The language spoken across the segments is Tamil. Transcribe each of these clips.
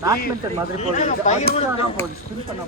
பேட்மிண்டன் மாதிரி போகுது ஸ்பின் பண்ண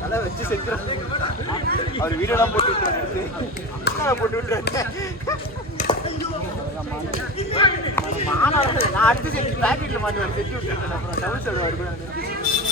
நல்லா வச்சு செஞ்சுறாங்க. அவர் வீடியோலாம் போட்டு விட்டுறாரு. நான் அடுத்து செஞ்சு பேக்கெட்டில் மாட்டுவார் செஞ்சு விட்டுருக்கேன். அப்புறம் டவுன் சொல்லுவார் கூட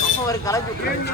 அப்போ ஒரு கலக்கி விட்டுருக்கேன்.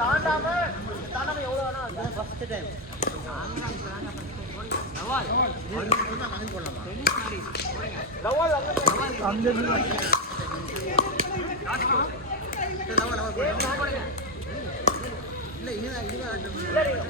தாண்டாம எவ்வளோ வேணா ஃபர்ஸ்ட் டைம்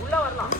உள்ள வரலாம்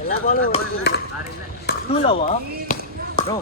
எல்லா பாலும் டூலவா ப்ரோ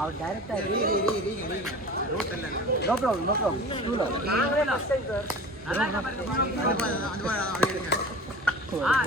அவர் டைரக்டா நோ ப்ராப்ளம் டூலவ்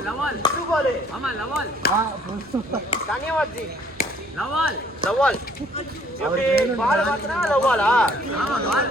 लवाल टू बॉल है मामा लवाल हां धन्यवाद जी लवाल ये बॉल मात्र लवाल बॉल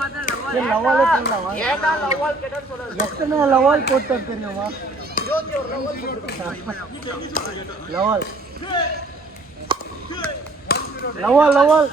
मात्र लवाल ये लवाल है ஏடா லவால் கேட்டா சொல்லுங்க எத்தனை லவால் போட்டு தெரியுமா 21 லவால்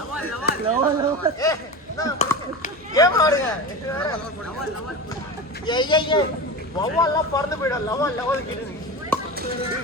கேம் ஆடுங்க ஏய் வவ்வால்லாம் பறந்து போயிடும். லெவல் கிட்ட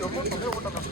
ரொம்ப தொந்தரவு போட்டோம்.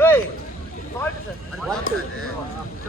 Hey, fault sir. 1-2.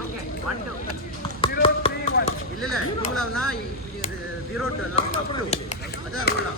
Okay, 1-2. 0-3-1. இல்ல ரூலனா 0-2 up to. அத ரூலா.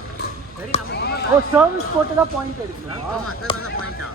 சரி நம்ம ஓ சர்வீஸ் போட்டா பாயிண்ட் எடுக்கணும். ஆமா சர்வீஸ் தான் பாயிண்டா.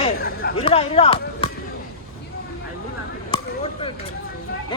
ஏய் இருடா.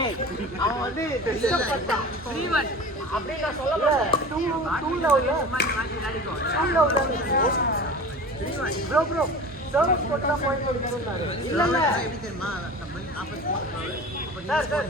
ஏய் அவன் வந்து டிஸ்டர்ப் பண்ணான். 3-1. அப்படி நான் சொல்லல. 2 லவ்ல ப்ரோ சர்வீஸ் போட்டா பாயிண்ட் எடுக்கணும்னாரு. இல்ல எப்படி தெரியுமா சார்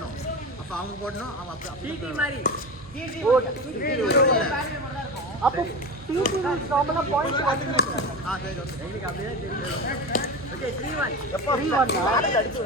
அப்ப அவங்க போடணும் அவன் டிடி மாதிரி டிடி அப்ப டிடி நார்மலா பாயிண்ட் வாங்குங்க. சரி எனக்கு அப்படியே தெரியும். ஓகே 3-1 எப்ப 3-1 அடிச்சு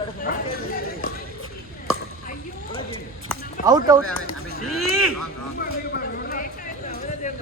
அவுட்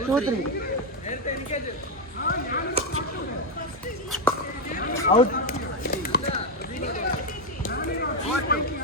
2-3 அவுட்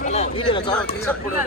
அல வீடியோல கால் போடு.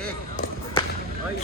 ஏய் ஐயோ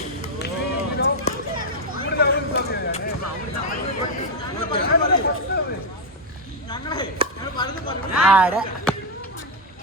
ஆட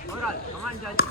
ஓவரால் கமான் ஜாஜ்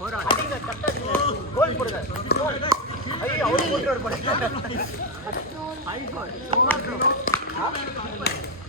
ஓவரால் அடிங்க கரெக்ட்டா கோல் போடுங்க. ஐயோ அவரு போட்டு வர போறேன். ஹை கோல் சூப்பர் ப்ரோ.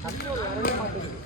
கண்ட்ரோல் வரவே மாட்டேங்குது.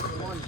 கம் ஆன்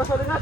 இப்ப சொல்லுங்க.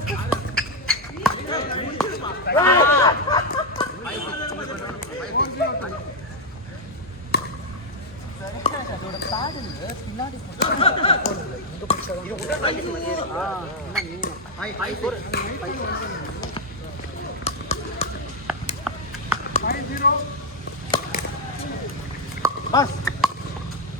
பஸ்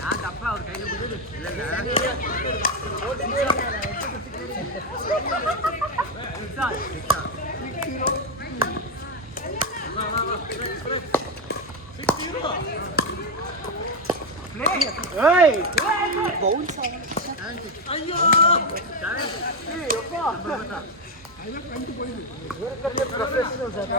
நான் தப்பா அவர் கையில கொடுத்து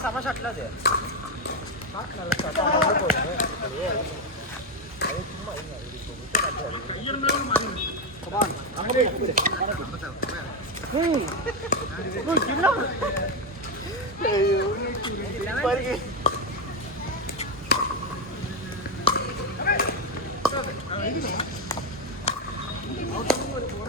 sama shot lah dia. Shot lah shot. Ayo cuma ini itu ada. Come on. Angkat dia. Gila. Ayo. Pergi.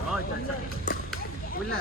Oh, jangan. உள்ள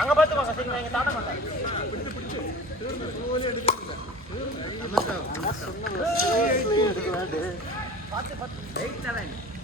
அங்க பார்த்து வாங்க சரிங்களா இங்க தாட மாட்டாங்க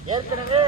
ஏற்கனவே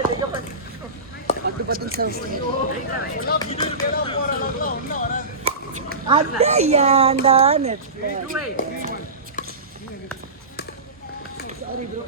Sorry bro.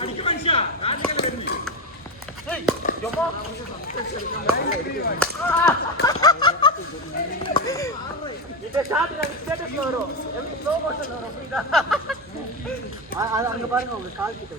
அடிக்க மனுஷா ராஜகல வெண்ணி ஏய் ஜோமா இது ஷாட் நான் ஸ்டேட்டஸ்ல வரும் எப்படி ஸ்லோ மோஷன்ல வரும் புரியுதா அங்க பாருங்க உங்க கால் கிட்ட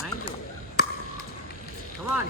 9 come on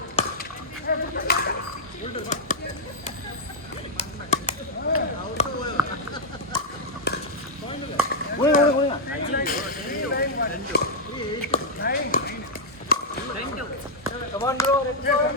Come on bro, free out.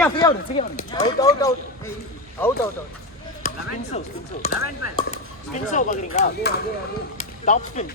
Out. 11 spin saw பாக்குறீங்களா டாப் ஸ்பின்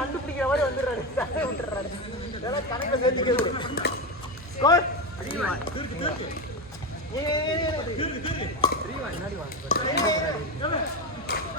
கண்டுபிடிக்கிற மாதிரி வந்துடுறாரு கணக்குல சேர்த்துக்கிறது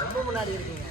ரொம்ப முன்னாடி இருக்கீங்க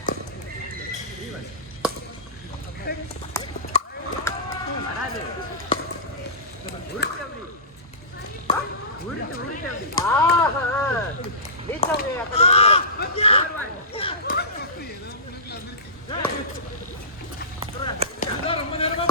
ரொம்ப நேரமா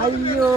ஐயோ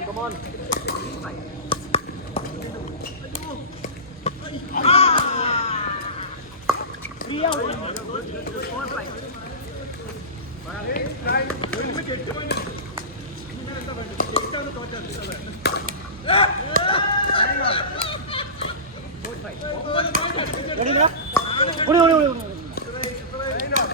Come on. Free out.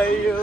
ஐயோ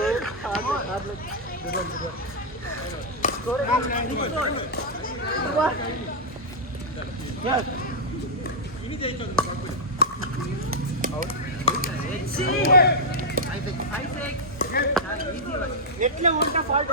நெட்ல ஒன்டா ஃபால்ட்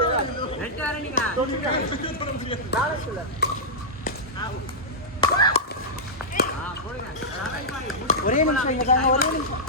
நெட் வேற நீங்க பேலன்ஸ் இல்ல போடுங்க ஒரே நிமிஷம் இங்க தாங்க ஒரே நிமிஷம்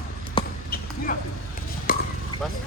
பஸ்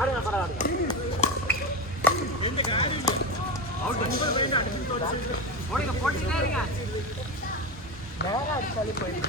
ஆடுங்க பரவாயில்லை அவுட் போடுங்க போட்டுட்டே இருங்க நேரா அடிச்சாலே போயிடும்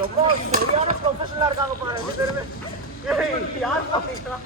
ரொம்ப சரியான ப்ரொஃபஷனலா இருக்காங்க பாரு ரெண்டு பேருமே யார் பாத்தீங்களா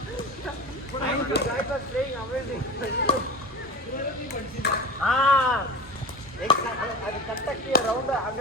அது கட்டக்கிய ரவுண்ட் அங்க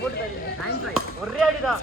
போட்டு ஒரே அடிதான்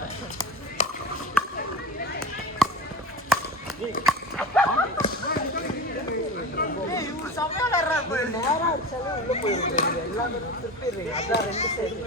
நேரா அடிச்சாலே உள்ள போயிருங்க எல்லாமே திருப்பிடுறீங்க அதான் ரெண்டு சைடு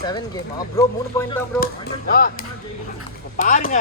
செவன் கேமா ப்ரோ 3 பாயிண்ட் தான் ப்ரோ பாருங்க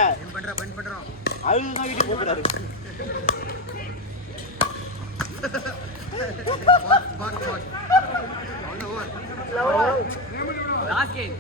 பண்றோம் அதுதான் வீட்டுக்கு போறாரு லாஸ்ட் கேம்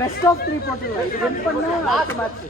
பெஸ்ட் ஆஃப் 3 போட்டுங்க இது வின் பண்ணா லாஸ்ட் மேட்ச்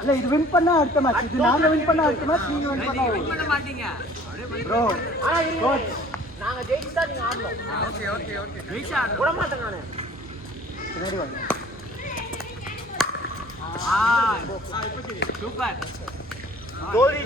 இல்ல இது வின் பண்ணா அடுத்த மேட்ச் இது நாங்க வின் பண்ணா அடுத்த மேட்ச் நீங்க வின் பண்ண மாட்டீங்க ப்ரோ கோச் நாங்க ஜெயிச்சா நீங்க ஆடணும் ஓகே ஜெயிச்சா விட மாட்டேன் நானு பின்னாடி வாங்க சூப்பர்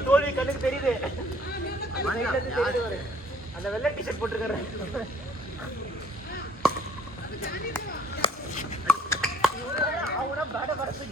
தோல்வி கண்ணுக்கு தெரியுது அந்த வெள்ளை டி-ஷர்ட் போட்டுருக்காரு அவனா பேட பரசு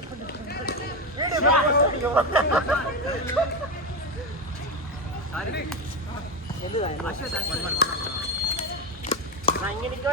நான் இங்க நிக்க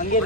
அங்கே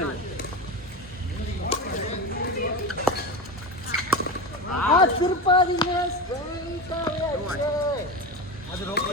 திருப்பாதீங்க அது ரொம்ப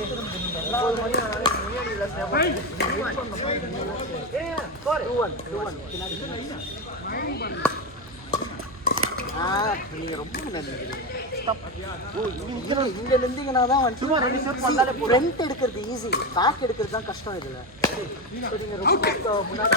நீங்க ரொம்ப இங்க நின்றீங்கன்னா தான் சும்மா 2 ஷாட் பண்ணாலே ஃப்ரண்ட் எடுக்கிறது ஈஸி பேக் எடுக்கிறது தான் கஷ்டம் இதுல நீங்க ரொம்ப முன்னாடி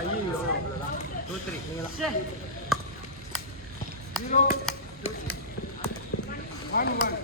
ஐயோ 2 3 நீங்களா 0 2 1 1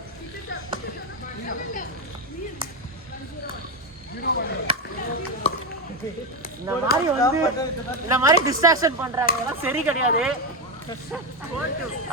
இந்த மாதிரி டிஸ்ட்ராக்ஷன் பண்றாங்க இதெல்லாம் சரி கிடையாது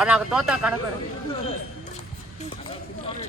நாங்க தோத்தா கணக்கு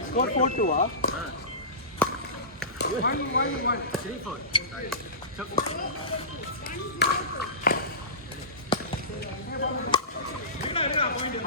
ஸ்கோர் 4-2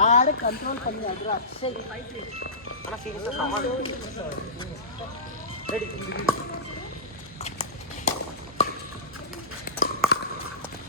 ஆட கண்ட்ரோல் பண்ணி அதுற அக்ஷய் ஆனா சீரியஸா சமாளி ரெடி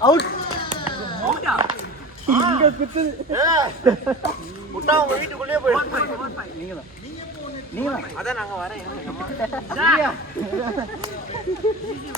அவுட் அவுட்டா இங்க குத்து முட்டா உங்க வீட்டுக்குள்ளே போய் நீங்க அத நாங்க வரேன்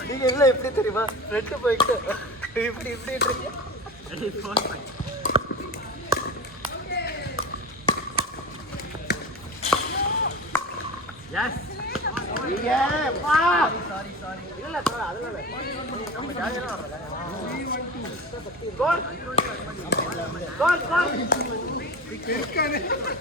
நீங்க இல்ல எப்படி தெரியுமா ரெட் போயிட்டு இப்படி இருக்கீங்க ரெடி 4-5 எஸ் பா சாரி இல்ல தர அதனால நம்ம ஜாலியா வரல கோல் இருக்கானே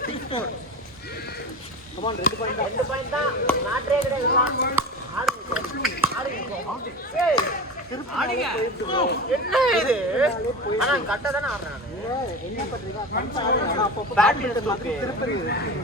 6-4 கம் ஆன் 2 பாயிண்ட் தான் நாட்ரே கிடையாது ஆடுங்க ஏய் என்ன இது ஆனா கரெக்டா தானே ஆடுறேன் என்ன பண்றீங்க பேட்மிண்டன் ஸ்ட்ரோக்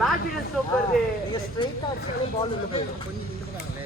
பேட்மிண்டன் ஸ்ட்ரோக் வருது நீங்க ஸ்ட்ரைட்டா அடிச்சாலே பால் உள்ள போயிடும் கொஞ்சம் நின்னுறாங்களே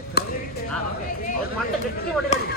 ஒரு மண்டை கெட்டி ஓடிறாங்க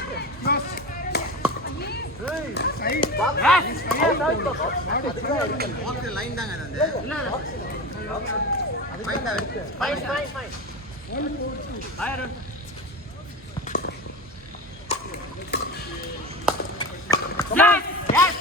சைடு பாக்ஸ் லைன் தாங்க அது இல்ல fine higher Yes.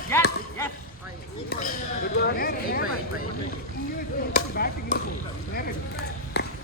Good one. 8-5.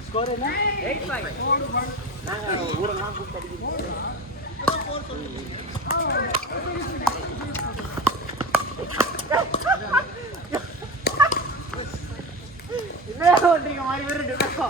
Score என்ன? 8-5. 4-1. நாங்க ஊரெல்லாம் கூப்பிட்டு அடிக்கிறோம். என்ன பண்றீங்க மாதிரி வேற டக்கு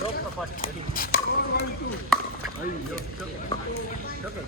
Drop the pot. Ready. 4-1-2. Okay.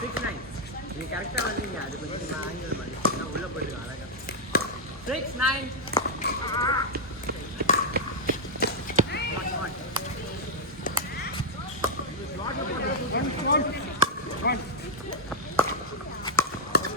6-9. You character வந்தீங்க அது கொஞ்சம் நான் ஆங்கிள் பண்ணி நான் உள்ள போயிடுங்க அழகா 6-9.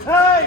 Hey!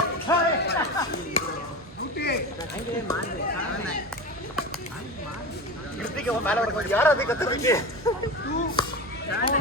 அங்கே மாறு 7-9. கிருத்திக்கு மேல வரணும் யார் அது கத்துறீங்க 2-7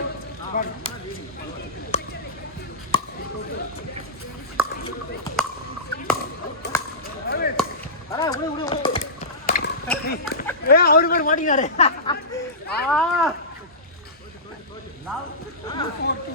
அரே உடு ஏ அவரு பேர் மாட்டினாரே now 4-2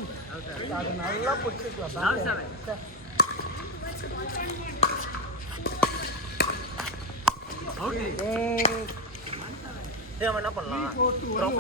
அது நல்லா புடிச்சிக்கலாம் now 7 ஓகே தேவ என்ன பண்ணலாம் ட்ராப்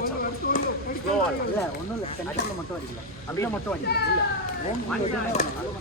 கோல் இல்ல ஒண்ணும் இல்ல சென்டர்ல மட்டும் அடிக்கலாம் அப்படியே மட்டும் அடிக்கலாம் இல்ல ரேம்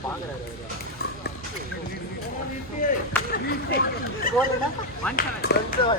பாக்குறாரு கோல் என்ன 1-7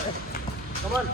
கம் ஆன்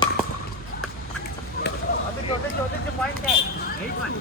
அதுக்கு பாயிண்ட் 8-1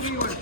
4-3-1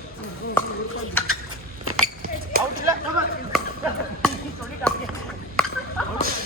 அவுட் இல்ல கம் ஆன் சொல்லிட்டாங்க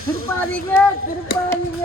திருப்பாதீங்க திருப்பீங்க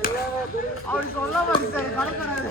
எல்லாரும் அவர் சொல்ல மாட்டாரு கணக்கறாரு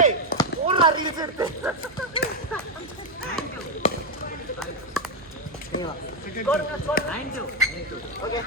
ஏய் ஓடுற ரீல்ஸ் எடுத்து ஸ்கோர் 9-2 ஓகே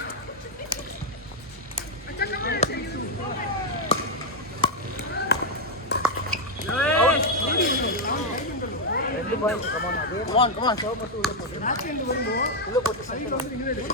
ரெண்டு பாயிண்ட் கமான் சர்வ் மட்டும் உள்ள போடு மேட்ச் எண்ட் வரும்போ உள்ள போட்டு சைடுல வந்து நின்னு இருக்கு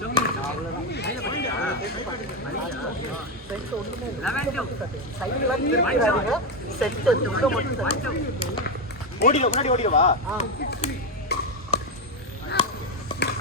6 அவ்வளவுதான் செட் ஒண்ணுமே 11-2 சைடுல திருப்பிறாங்க செட் உள்ள மட்டும் ஓடிங்க முன்னாடி ஓடிவா 6-3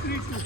6-3-2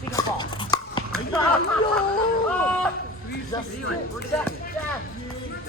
சிங்கப்பா ஐயோ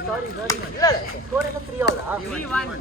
sorry இல்ல ஸ்கோர் என்ன 3 ஆல் 3-1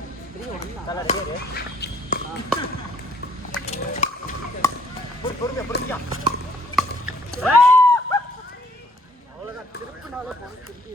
தல ரெடி புரிஞ்சா அவ்வளவுதான் திருப்பினால பாயிண்ட் திருப்பி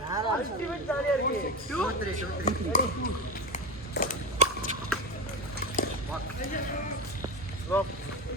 நேரா அல்டிமேட் ஜாலியா இருக்கு 2-3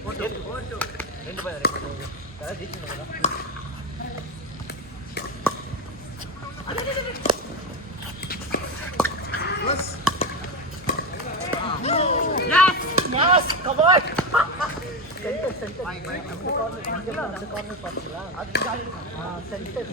போட்டு ரெண்டு பேர் தல ஜெயிச்சுங்க Yes, come on. Center. corner பாத்தீங்களா? அது center.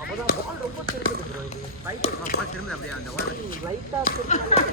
அப்பதான் பால் ரொம்ப திரும்புது bro இது. ரைட் பால் திரும்புது அப்படியே அந்த ரைட்டா திரும்பினாலே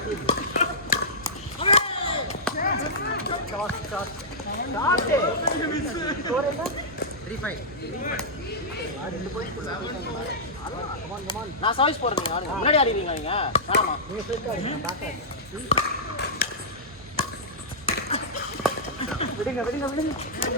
ஷாட். ஸ்கோர் என்ன? 3-5. ரெண்டு பாயிண்ட் கமான் நான் சர்வீஸ் போறேன் நீங்க ஆடுங்க முன்னாடி ஆடிறீங்க நீங்க வேணாமா நீங்க ஸ்ட்ரைட்டா ஆடுங்க பேக் ஆடுங்க விடுங்க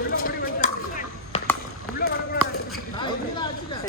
உள்ள ஓடி வந்து உள்ள வர கூடாது நான் இங்க அடிச்சேன்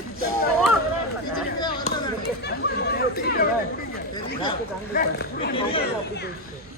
டிஜிடிக்கே வரல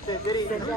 சரி எப்படி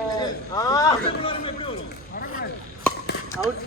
வரும் வரக்கூடாது Out.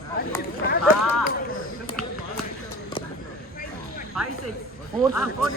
5-6. 4.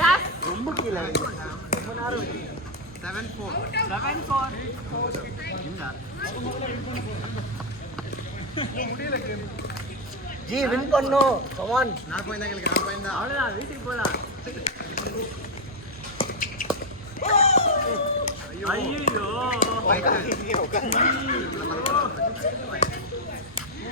Yes. ரொம்ப கீழ. ரொம்ப நேரம். 7-4. 7-4. ஜி வின் பண்ணோம். Come on. 4 பாயிண்ட் தான் எங்களுக்கு 4 பாயிண்ட் தான். அவ்வளவுதான் வீட்டுக்கு போலாம். ஐயோ.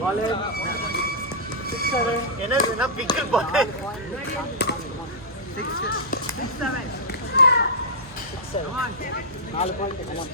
பால் 6-7. என்னதுன்னா பிக்கல் பால். 6-7. 4 point. Come on.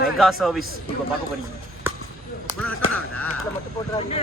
Mega service இப்போ பார்க்க போறீங்க. உள்ள ரெக்கார்ட் ஆகுதா? இத மட்டும் போட்றாதீங்க.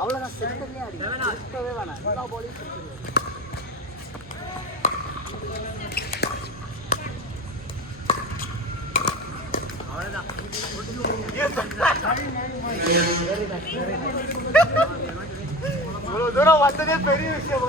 அவ்வளவுதான் சென்டர்லயே அடி. செட்டவே வேணாம். எல்லா பாலையும் சென்டர்ல. அவ்வளவுதான். இவ்வளவு தூரம் வந்ததே பெரிய விஷயம்.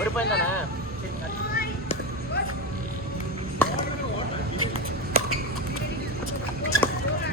ஒரு பாயிண்ட் தானே?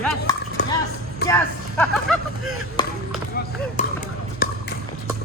Yes. Yes.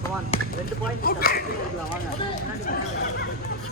Come on. 2 point எடுக்கலாம் வாங்க.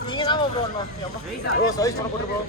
நீங்க தான் ப்ரோ வரணும். ப்ரோ சர்வீஸ் பண்ண போடு ப்ரோ.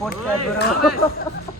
போட்டா ப்ரோ.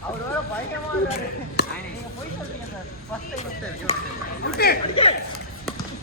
அவர் வேற பயங்கரமா இருக்காரு. நீங்க போய் சொல்றீங்க sir. First time okay.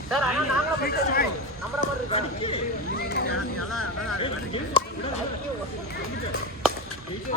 Sir ஆனா நாங்க போய் நம்பற மாதிரி இருக்கா?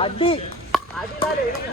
அடி அடிலால இருங்க.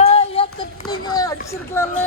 ஏய் தட்டிங்க அடிச்சிருக்கலாம்ல.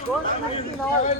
ஸ்கோர் 99.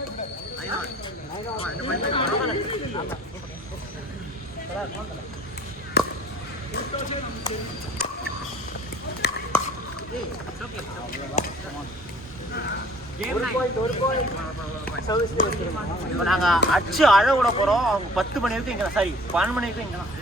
இப்போ நாங்கள் அடிச்சு அழ விட போகிறோம். அவங்க 10 மணி வரைக்கும் இங்கே, சாரி 12 மணி வரைக்கும் இங்கே தான்.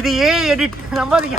இது ஏன் எடிட் நம்பாதீங்க.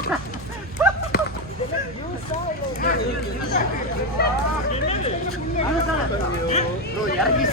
இறங்கி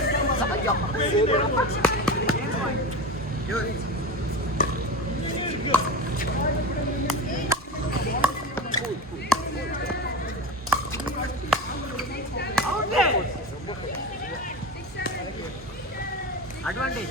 advantage.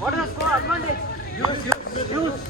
What is the score? Advantage. Use.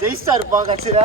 ஜெயிஸ்டா இருப்பா கட்சியில.